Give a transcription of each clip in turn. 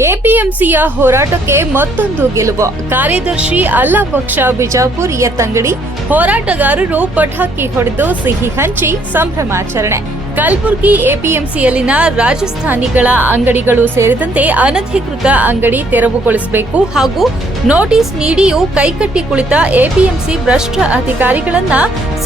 ಎಪಿಎಂಸಿಯ ಹೋರಾಟಕ್ಕೆ ಮತ್ತೊಂದು ಗೆಲುವು. ಕಾರ್ಯದರ್ಶಿ ಅಲ್ಲಾಬಕ್ಷ ಬಿಜಾಪುರ್ ಎತ್ತಂಗಡಿ ಹೋರಾಟಗಾರರು ಪಟಾಕಿ ಹೊಡೆದು ಸಿಹಿ ಹಂಚಿ ಸಂಭ್ರಮಾಚರಣೆ. ಕಲಬುರಗಿ ಎಪಿಎಂಸಿಯಲ್ಲಿನ ರಾಜಸ್ಥಾನಿಗಳ ಅಂಗಡಿಗಳು ಸೇರಿದಂತೆ ಅನಧಿಕೃತ ಅಂಗಡಿ ತೆರವುಗೊಳಿಸಬೇಕು ಹಾಗೂ ನೋಟಿಸ್ ನೀಡಿಯೂ ಕೈಕಟ್ಟಿ ಕುಳಿತ ಎಪಿಎಂಸಿ ಭ್ರಷ್ಟ ಅಧಿಕಾರಿಗಳನ್ನ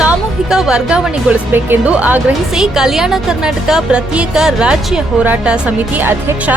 ಸಾಮೂಹಿಕ ವರ್ಗಾವಣೆಗೊಳಿಸಬೇಕೆಂದು ಆಗ್ರಹಿಸಿ ಕಲ್ಯಾಣ ಕರ್ನಾಟಕ ಪ್ರತ್ಯೇಕ ರಾಜ್ಯ ಹೋರಾಟ ಸಮಿತಿ ಅಧ್ಯಕ್ಷ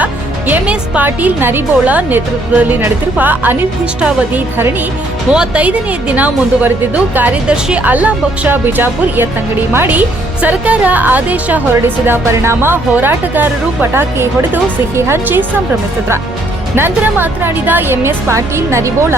ಎಂಎಸ್ ಪಾಟೀಲ್ ನರಿಬೋಳ ನೇತೃತ್ವದಲ್ಲಿ ನಡೆದಿರುವ ಅನಿರ್ದಿಷ್ಟಾವಧಿ ಧರಣಿ 35ನೇ ದಿನ ಮುಂದುವರೆದಿದ್ದು, ಕಾರ್ಯದರ್ಶಿ ಅಲ್ಲಾಬಕ್ಷ ಬಿಜಾಪುರ್ ಎತ್ತಂಗಡಿ ಮಾಡಿ ಸರ್ಕಾರ ಆದೇಶ ಹೊರಡಿಸಿದ ಪರಿಣಾಮ ಹೋರಾಟಗಾರರು ಪಟಾಕಿ ಹೊಡೆದು ಸಿಹಿ ಹಂಚಿ ಸಂಭ್ರಮಿಸಿದ್ರು. ನಂತರ ಮಾತನಾಡಿದ ಎಂಎಸ್ ಪಾಟೀಲ್ ನರಿಬೋಳ,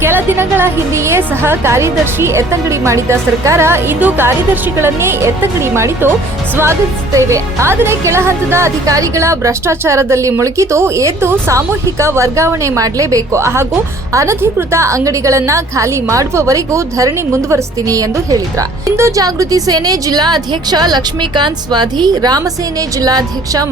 ಕೆಲ ದಿನಗಳ ಹಿಂದೆಯೇ ಸಹ ಕಾರ್ಯದರ್ಶಿ ಎತ್ತಂಗಡಿ ಮಾಡಿದ್ದ ಸರ್ಕಾರ ಇಂದು ಕಾರ್ಯದರ್ಶಿಗಳನ್ನೇ ಎತ್ತಂಗಡಿ ಮಾಡಿದ್ದು ಸ್ವಾಗತಿಸುತ್ತೇವೆ. ಆದರೆ ಕೆಳ ಹಂತದ ಅಧಿಕಾರಿಗಳ ಭ್ರಷ್ಟಾಚಾರದಲ್ಲಿ ಮುಳುಗಿದು ಎದ್ದು ಸಾಮೂಹಿಕ ವರ್ಗಾವಣೆ ಮಾಡಲೇಬೇಕು ಹಾಗೂ ಅನಧಿಕೃತ ಅಂಗಡಿಗಳನ್ನ ಖಾಲಿ ಮಾಡುವವರೆಗೂ ಧರಣಿ ಮುಂದುವರಿಸುತ್ತೀನಿ ಎಂದು ಹೇಳಿದ್ರು. ಹಿಂದೂ ಜಾಗೃತಿ ಸೇನೆ ಜಿಲ್ಲಾ ಅಧ್ಯಕ್ಷ ಲಕ್ಷ್ಮೀಕಾಂತ್ ಸ್ವಾಧಿ, ರಾಮಸೇನೆ ಜಿಲ್ಲಾಧ್ಯಕ್ಷ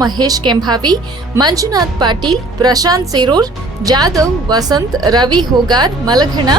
ಮಹೇಶ್ ಕೆಂಭಾವಿ, ಮಂಜುನಾಥ್ ಪಾಟೀಲ್, ಪ್ರಶಾಂತ್ ಸಿರೂರ್, ಜಾಧವ್, ವಸಂತ್, ರವಿ ಹೋಗಾರ್, ಮಲಘಣ,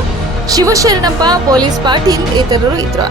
ಶಿವಶರಣಪ್ಪ, ಪೊಲೀಸ್ ಪಾಟೀಲ್ ಇತರರು ಇದ್ದರು.